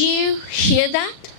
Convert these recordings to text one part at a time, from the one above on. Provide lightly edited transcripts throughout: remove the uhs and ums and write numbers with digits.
you hear that?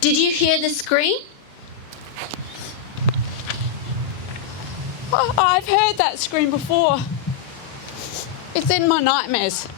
Did you hear the scream? I've heard that scream before. It's in my nightmares.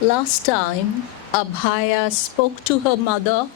Last time Abhaya spoke to her mother,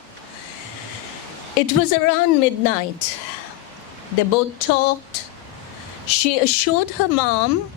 it was around midnight. They both talked. She assured her mom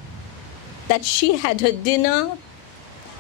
that she had her dinner.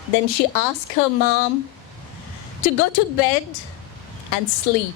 Then she asked her mom to go to bed and sleep.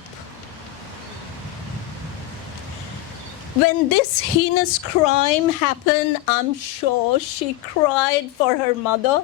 When this heinous crime happened, I'm sure she cried for her mother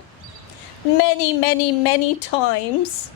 many, many, many times.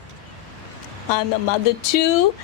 I'm a mother too,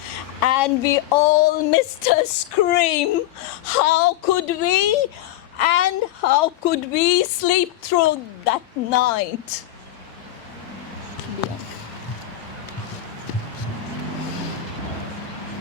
and we all missed her scream. How could we? And how could we sleep through that night?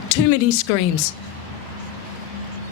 Too many screams.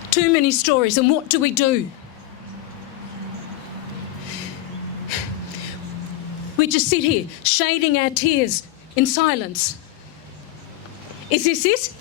Too many stories, and what do we do? We just sit here, shading our tears in silence. Is this it?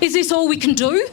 Is this all we can do?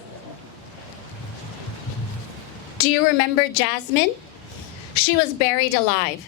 Do you remember Jasmine? She was buried alive.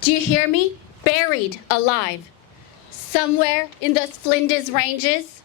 Do you hear me? Buried alive. Somewhere in the Flinders Ranges.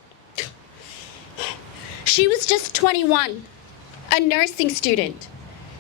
She was just 21, a nursing student.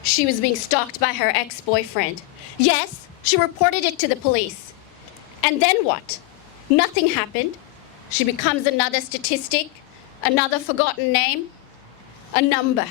She was being stalked by her ex-boyfriend. Yes, she reported it to the police. And then what? Nothing happened. She becomes another statistic, another forgotten name, a number,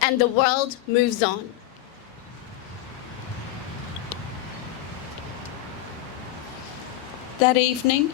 and the world moves on. That evening,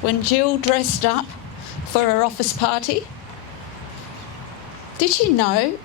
when Jill dressed up for her office party, did she know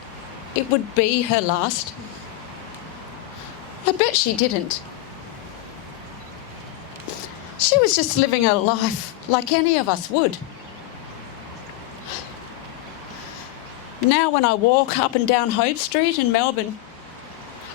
it would be her last? I bet she didn't. She was just living her life like any of us would. Now when I walk up and down Hope Street in Melbourne,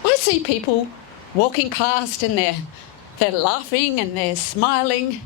I see people walking past and they're laughing and they're smiling.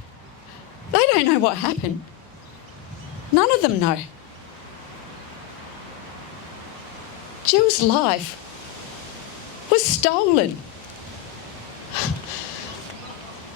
They don't know what happened. None of them know. Jill's life was stolen.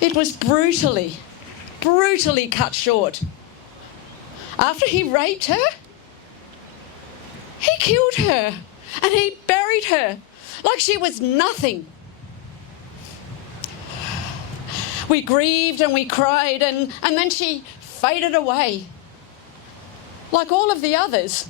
It was brutally cut short. After he raped her, he killed her and he buried her like she was nothing. We grieved and we cried and then she faded away. Like all of the others,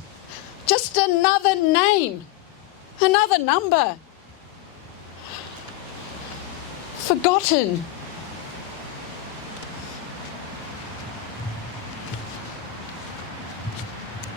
just another name, another number. Forgotten.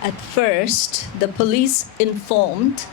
At first, the police informed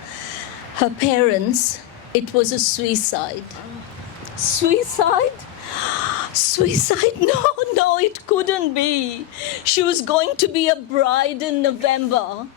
her parents it was a suicide. Suicide? Suicide? No, it couldn't be. She was going to be a bride in November.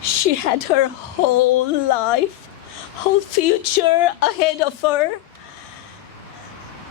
She had her whole life, whole future ahead of her.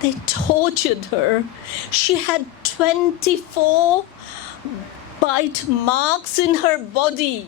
They tortured her. She had 24 bite marks in her body.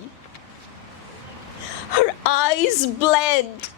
Her eyes bled.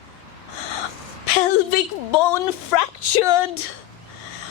Pelvic bone fractured.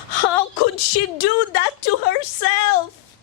How could she do that to herself?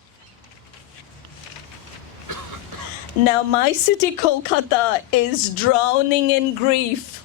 Now my city, Kolkata, is drowning in grief.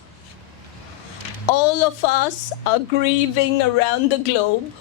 All of us are grieving around the globe.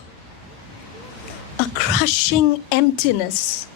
A crushing emptiness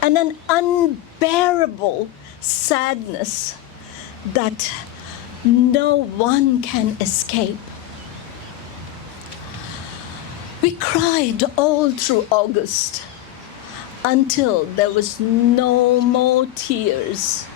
and an unbearable sadness that no one can escape. We cried all through August until there was no more tears.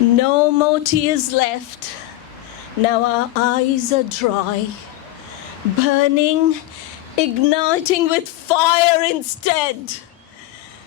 No more tears left. Now our eyes are dry, burning, igniting with fire instead.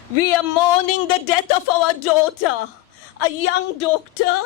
We are mourning the death of our daughter, a young doctor,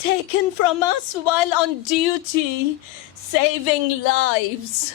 taken from us while on duty, saving lives.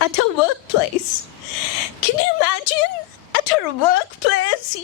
At her workplace. Can you imagine? At her workplace?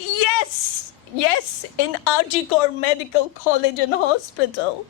Yes, in Arjikor Medical College and Hospital.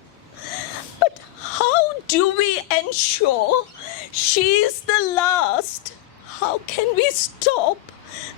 But how do we ensure she's the last? How can we stop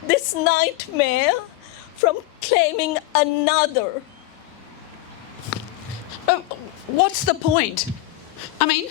this nightmare from claiming another? What's the point? I mean,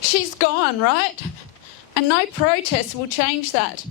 she's gone, right? And no protest will change that.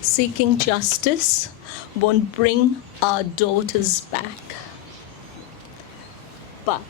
Seeking justice won't bring our daughters back. But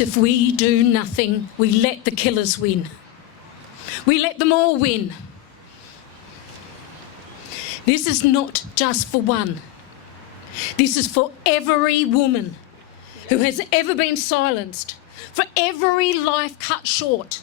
if we do nothing, we let the killers win. We let them all win. This is not just for one. This is for every woman who has ever been silenced, for every life cut short.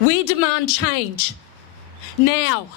We demand change. Now.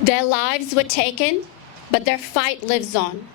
Their lives were taken, but their fight lives on.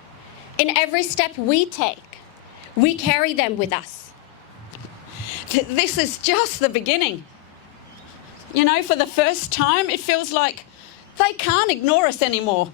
In every step we take, we carry them with us. This is just the beginning. You know, for the first time, it feels like they can't ignore us anymore.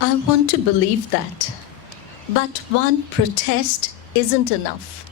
I want to believe that. But one protest isn't enough.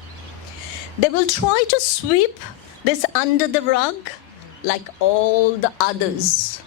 They will try to sweep this under the rug like all the others.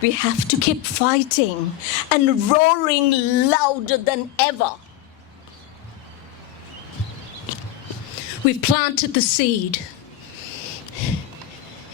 We have to keep fighting and roaring louder than ever. We've planted the seed.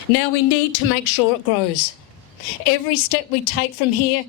Now we need to make sure it grows. Every step we take from here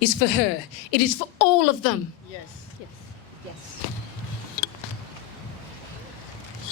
is for her. It is for all of them. Yes.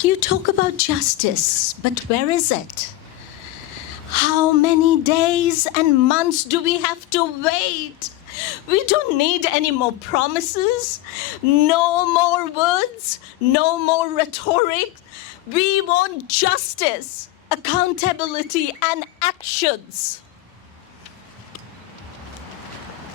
You talk about justice, but where is it? How many days and months do we have to wait? We don't need any more promises, no more words, no more rhetoric. We want justice, accountability, and actions.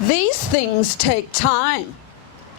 These things take time.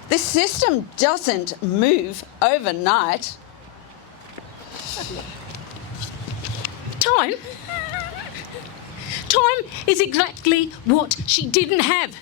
This system doesn't move overnight. Time? Time is exactly what she didn't have.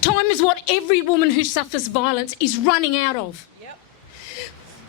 Time is what every woman who suffers violence is running out of. Yep.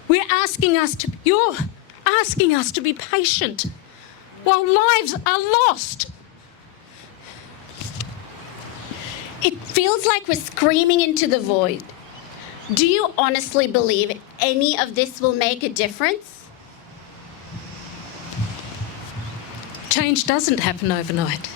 You're asking us to be patient while lives are lost. It feels like we're screaming into the void. Do you honestly believe any of this will make a difference? Change doesn't happen overnight.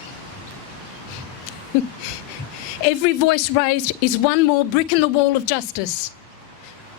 Every voice raised is one more brick in the wall of justice.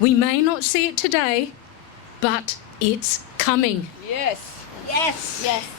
We may not see it today, but it's coming. Yes.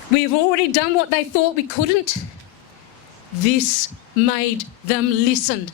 We've already done what they thought we couldn't. This made them listen.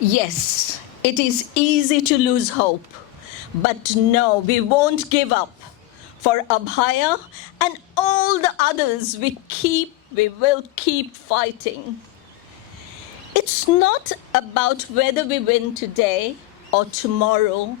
Yes, it is easy to lose hope. But no, we won't give up. For Abhaya and all the others we will keep fighting. It's not about whether we win today or tomorrow.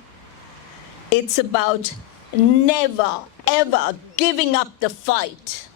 It's about never, ever giving up the fight.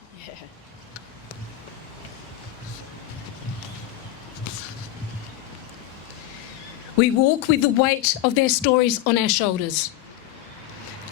We walk with the weight of their stories on our shoulders.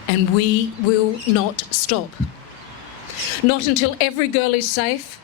And we will not stop. Not until every girl is safe.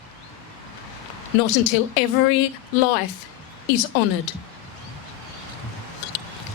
Not until every life is honoured.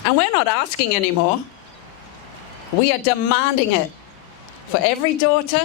And we're not asking anymore. We are demanding it for every daughter,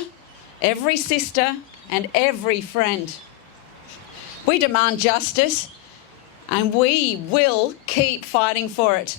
every sister, and every friend. We demand justice, and we will keep fighting for it,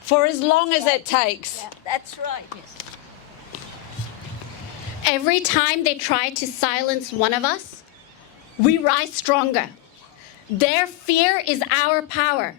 for as long as it takes. Yeah, that's right. Every time they try to silence one of us, we rise stronger. Their fear is our power.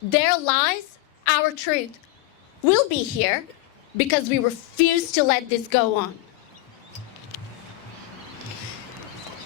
Their lies, our truth. We'll be here because we refuse to let this go on.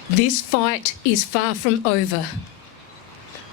This fight is far from over,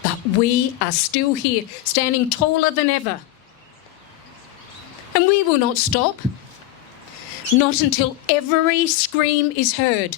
but we are still here, standing taller than ever. And we will not stop, not until every scream is heard,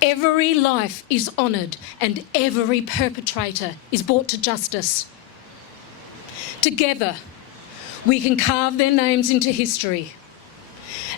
every life is honoured, and every perpetrator is brought to justice. Together, we can carve their names into history,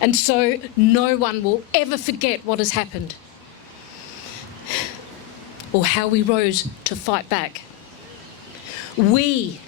and so no one will ever forget what has happened or how we rose to fight back. We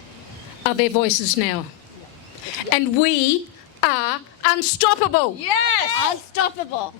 are their voices now, and we are unstoppable. Yes! Unstoppable.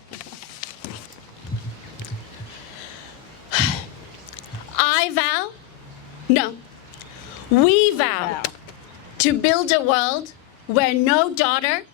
We vow to build a world where no daughter,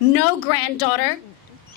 no granddaughter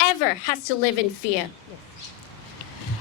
ever has to live in fear.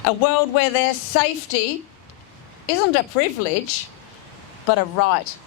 A world where their safety isn't a privilege, but a right.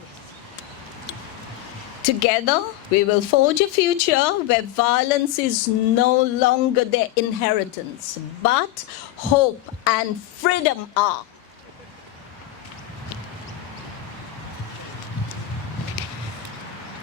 Together, we will forge a future where violence is no longer their inheritance, but hope and freedom are.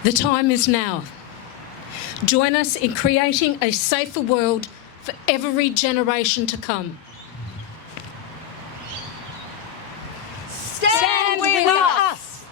The time is now. Join us in creating a safer world for every generation to come. Stand with us.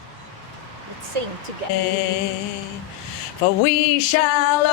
Let's sing together. For we shall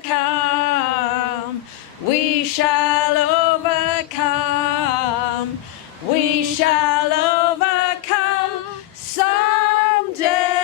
overcome, we shall overcome, we shall overcome someday.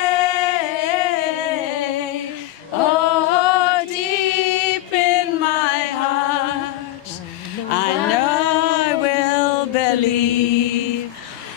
Oh, deep in my heart, I know I will believe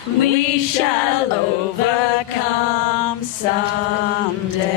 we shall overcome someday.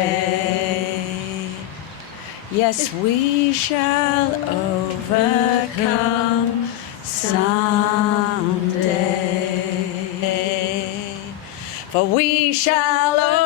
Yes, we shall overcome someday. For we shall overcome.